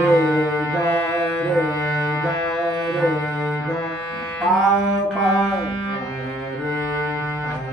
रे गा रे गा रे गा पा पा सा रे सा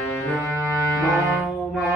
रे मा मा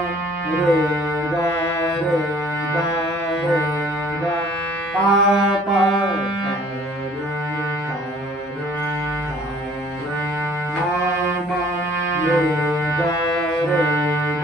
रे गा पा पा मा रे गा रे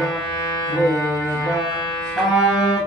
गा रे गा पा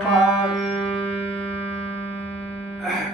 पा।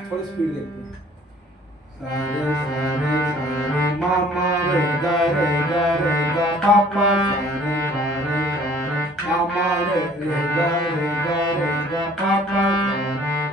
थोड़ी स्पीड देखते हैं। सारे सारे सारे मामा रे गा रे गा रे गा पापा सारे सारे सारे मामा रे गा रे गा रे गा पापा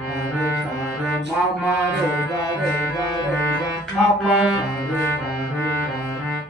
सारे सारे मामा रे गा रे गा रे गा पापा सारे सारे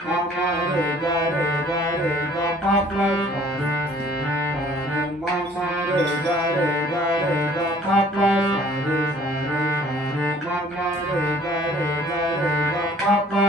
मामा रे गा रे गा रे गा पापा सारे सारे मामा रे गा रे गा रे गा पापा सारे सारे सारे मामा रे गा रे गा रे गा पापा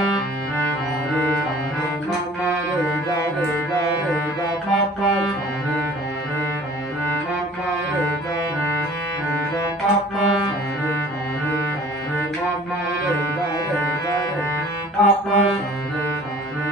सारे सारे मामा रे गा रे गा रे गा पापा सारे सारे सारे मामा रे गा रे गा पापा सारे सारे सारे मामा रे गा रे गा रे पापा सारे सारे सारे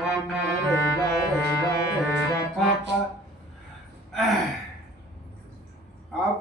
मामा रे गा रे गा रे गा पापा। अब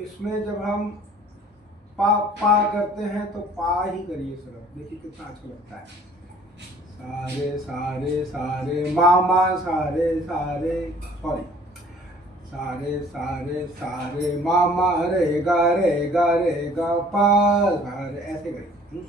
इसमें जब हम पा पा करते हैं तो पा ही करिए सिर्फ, देखिए कितना अच्छा लगता है। सारे सारे सारे मामा सारे सारे सॉरी सारे सारे सारे मामा रे गा पा सारे ऐसे करिए।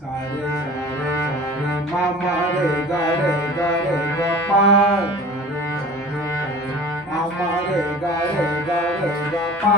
सारे सारे सारे मामा रे गा पा सारे सारे सारे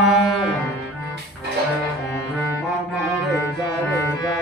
मामा रे गा पा मामा रे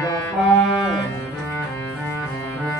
गा पा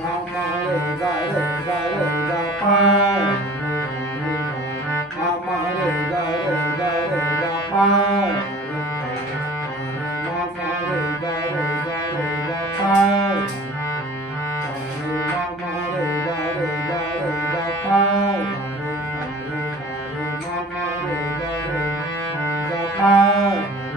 मामा रे गा पा मामा रे गा पा।